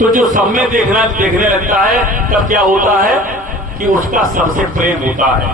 तो जो सब में देखने लगता है तब क्या होता है कि उसका सबसे प्रेम होता है,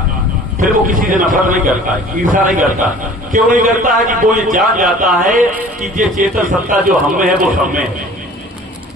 फिर वो किसी से नफरत नहीं करता है, ईर्ष्या नहीं करता। क्यों नहीं करता है कि वो ये जान जाता है कि ये चेतन सत्ता जो हम में है वो सब में है।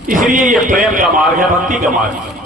इसलिए ये प्रेम का मार्ग है, भक्ति का मार्ग है।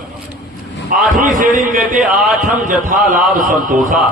8वीं श्रेणी में कहते आठम जथा लाभ संतोषा।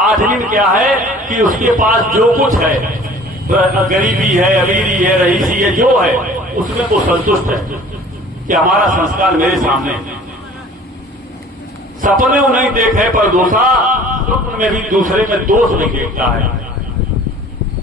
8वीं में क्या है कि उसके पास जो कुछ है, गरीबी है, अमीरी है, रईसी है, जो है उसमें वो संतुष्ट है कि हमारा संस्कार मेरे सामने। सपने नहीं देखे पर दोषा, स्वप्न में भी दूसरे में दोष नहीं देखता है।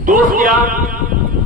दोष क्या?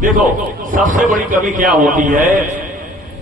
देखो सबसे बड़ी कमी क्या होती है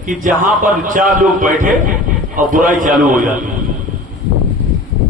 कि जहां पर 4 लोग बैठे और बुराई चालू हो जाती है।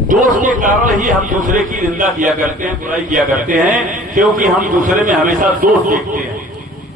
दोष के कारण ही हम दूसरे की निंदा किया करते हैं, बुराई किया करते हैं, क्योंकि हम दूसरे में हमेशा दोष देखते हैं।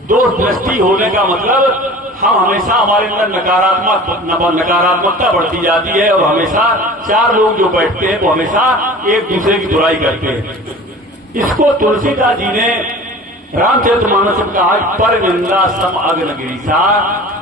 दोष दृष्टि होने का मतलब हम हमेशा हमारे अंदर नकारात्मकता बढ़ती जाती है और हमेशा 4 लोग जो बैठते हैं वो हमेशा एक दूसरे की बुराई करते हैं। इसको तुलसीदास जी ने रामचरितमानस में कहा, पर निंदा सम अग्न गिरीसा।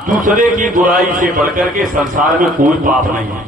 दूसरे की बुराई से बढ़कर के संसार में कोई पाप नहीं है।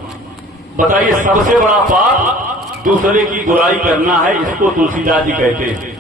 बताइए सबसे बड़ा पाप दूसरे की बुराई करना है, इसको तुलसीदास जी कहते हैं।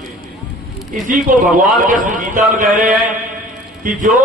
इसी को भगवान कृष्ण गीता में कह रहे हैं कि जो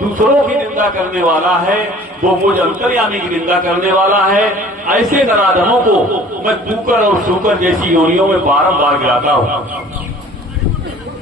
दूसरों की निंदा करने वाला है वो मुझ अंतर्यामी की निंदा करने वाला है। ऐसे नराधमों को मैं कुकर और सूकर जैसी योनियों में बारंबार गिराता हूं।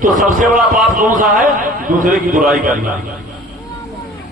तो सबसे बड़ा पाप कौन सा है? दूसरे की बुराई करना।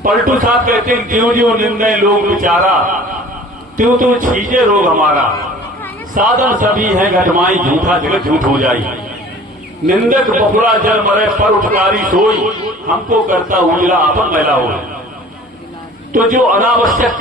पलटू साहब कहते हैं, त्यों ज्यों निर्णय लोग विचारा, त्यों त्यों छीजे रोग हमारा। साधन सभी है घटमाई, झूठा जगत झूठ हो जाई। निंदक बकुड़ा जल मरे पर उपकारी सोई, हमको करता उजला अपन मैला हो। तो जो अनावश्यक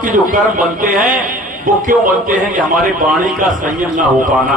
के जो कर्म बनते हैं वो क्यों बनते हैं कि हमारे वाणी का संयम न हो पाना।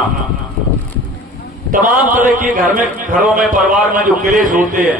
तमाम तरह के घरों में परिवार में जो क्लेश होते हैं,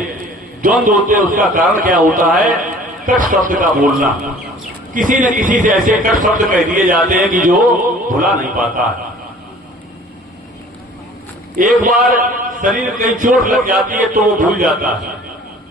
द्वंद्व होते हैं, उसका कारण क्या होता है? कट शब्द का बोलना। किसी न किसी से ऐसे कट शब्द कह दिए जाते हैं कि जो भुला नहीं पाता है। एक बार शरीर कहीं चोट लग जाती है तो वो भूल जाता है,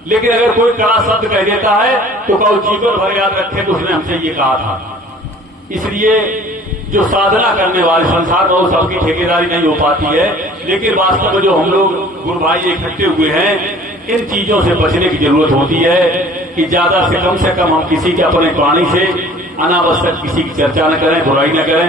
लेकिन अगर कोई कड़ा शब्द कह देता है तो कहो जीवन भर याद रखे तो उसने हमसे ये कहा था। इसलिए जो साधना करने वाले संसार में सबकी ठेकेदारी नहीं हो पाती है, लेकिन वास्तव में जो हम लोग गुरु भाई इकट्ठे हुए हैं, इन चीजों से बचने की जरूरत होती है कि ज्यादा से कम हम किसी के अपने वाणी से अनावश्यक किसी की चर्चा न करें, बुराई न करें।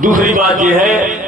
दूसरी बात यह है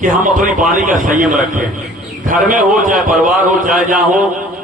कि हम अपनी वाणी का संयम रखें। घर में हो चाहे परिवार हो चाहे जहां हो,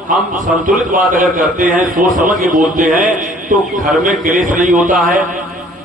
हम संतुलित बात अगर करते हैं, सोच समझ के बोलते हैं तो घर में क्लेश नहीं होता है,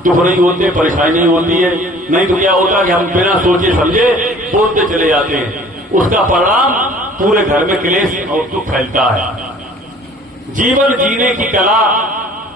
दुख नहीं होते, परेशानी नहीं होती है। नहीं तो क्या होता है कि हम बिना सोचे समझे बोलते चले जाते हैं, उसका परिणाम पूरे घर में क्लेश और दुख फैलता है। जीवन जीने की कला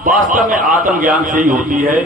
वास्तव में आत्मज्ञान से ही होती है।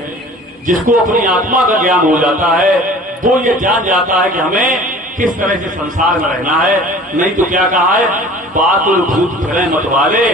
जिसको अपनी आत्मा का ज्ञान हो जाता है वो ये जान जाता है कि हमें किस तरह से संसार में रहना है। नहीं तो क्या कहा है, बातुल भूत फिरे मत वाले,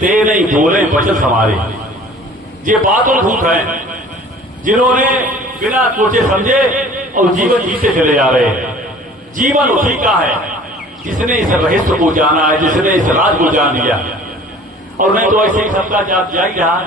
ते नहीं बोले वचन हमारे। ये बातुल भूत हैं जिन्होंने बिना सोचे समझे और जीवन जीते चले जा रहे हैं। जीवन उसी का है जिसने इस रहस्य को जाना है, जिसने इस राज को जान लिया, और नहीं तो ऐसे ही सबका जा ही रहा।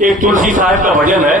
एक तुलसी साहब का भजन है,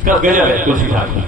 का गजल है तुलसी साहब का।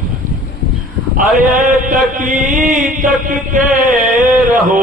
अरे तकी तकते रहो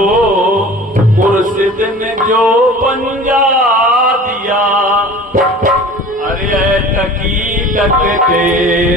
मुर्शिद ने जो पंजा दिया। अरे तकी तकते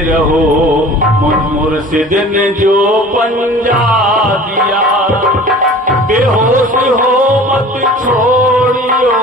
रहो मुर्शिद ने जो पंजा दिया। बेहोश हो मत छोड़ियो,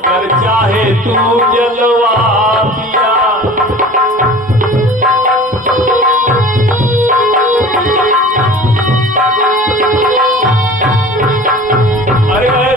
कर चाहे तू जलवा दिया।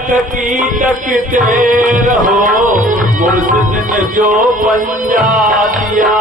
तकी तकते रहो मुर्शिद ने जो पंजा दिया।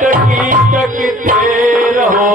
तकी तकते रहो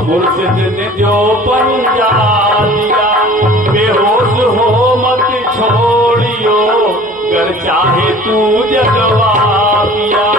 मुर्शिद ने जो पंजा दिया। बेहोश हो मत छोड़ियो, कर चाहे तू जलवा दिया।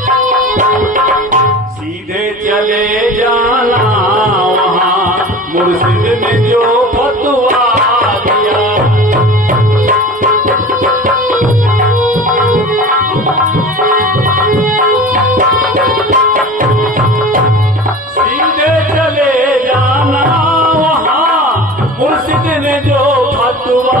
मुर्शिद ने जो फतवा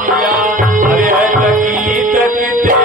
दिया, अरे तकी तकते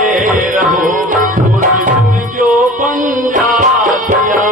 रहो, मुर्शिद ने जो पंजा दिया।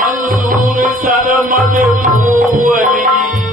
मंसूर सरमद भूवली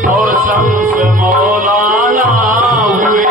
और शम्स मौलाना हुए,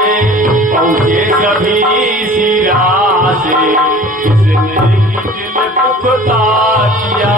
पहुंचे कभी सिरा से, किसने ही दिल पुख्ता किया।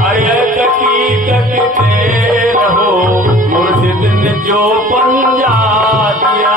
अरे तकी तकते रहो, मुर्शिद ने जो पंजा दिया।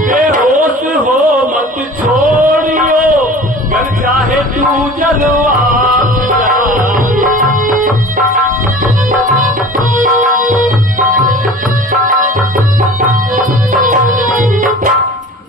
बेहोश हो मत छोड़ियो, कर चाहे तू जलवा पिला।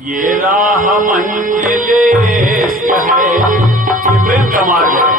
ये राह मंजिले है, ये प्रेम का मार्ग है।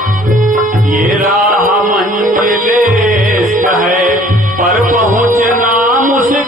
ये राह मंजिले है, पर पहुंचना मुश्किल।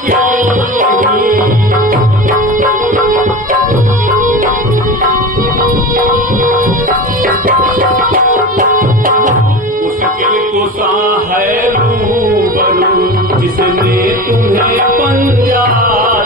मुश्किल कुसा है रूबरू, जिसने तुम्हें पंजा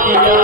दिया।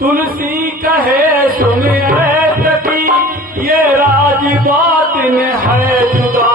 तुलसी कहे सुन तकी, ये राज बातिन है जुदा।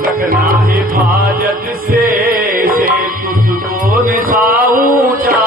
रखना हिफाजत से तुझको निशा ऊंचा।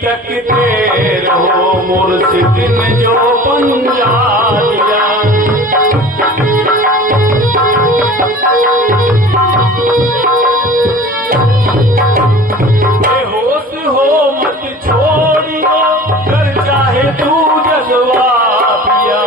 तकते रहो, मुर्शिद ने जो पंजा दिया। बेहोश हो मत छोड़ियो, कर चाहे तू जलवा पिया।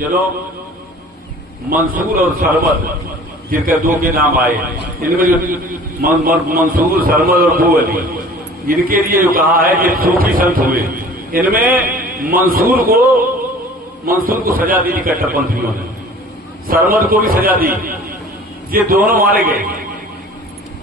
चलो, मंसूर और सरमद जिनके दो के नाम आए, इनमें जो मंसूर सरमद और भूवली, जिनके लिए जो कहा है कि सूफी संत हुए, इनमें मंसूर को सजा दी कट्टरपंथियों ने, सरमद को भी सजा दी। ये दोनों मारे गए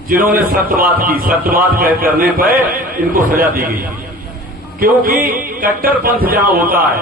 जिन्होंने सत्यवाद की, सत्यवाद करने पर इनको सजा दी गई। क्योंकि कट्टरपंथ जहां होता है,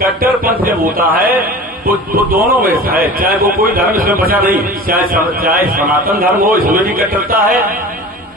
कट्टरपंथ जब होता है वो दोनों में है, चाहे वो कोई धर्म इसमें बचा नहीं, चाहे सनातन धर्म हो, इसमें भी कट्टरता है।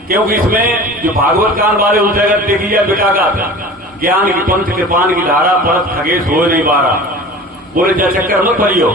क्योंकि इसमें जो भागवत कान वाले उस जगह देखी जाए बेटाघात, ज्ञान की पंथ के पान की धारा परत खगेश हो नहीं पा रहा। बोले जा चक्कर मत भरियो,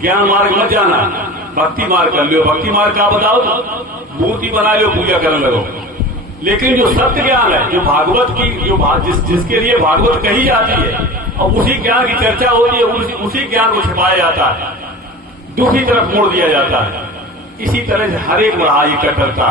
ज्ञान मार्ग मत जाना, भक्ति मार्ग कर लो। भक्ति मार्ग का बताओ, मूर्ति बना लो, पूजा करने लगो। लेकिन जो सत्य ज्ञान है, जो भागवत की जिसके लिए भागवत कही जाती है, और उसी ज्ञान की चर्चा होती है, उसी ज्ञान को छिपाया जाता है, दूसरी तरफ मोड़ दिया जाता है। इसी तरह से हर एक बढ़ा ये कट्टरता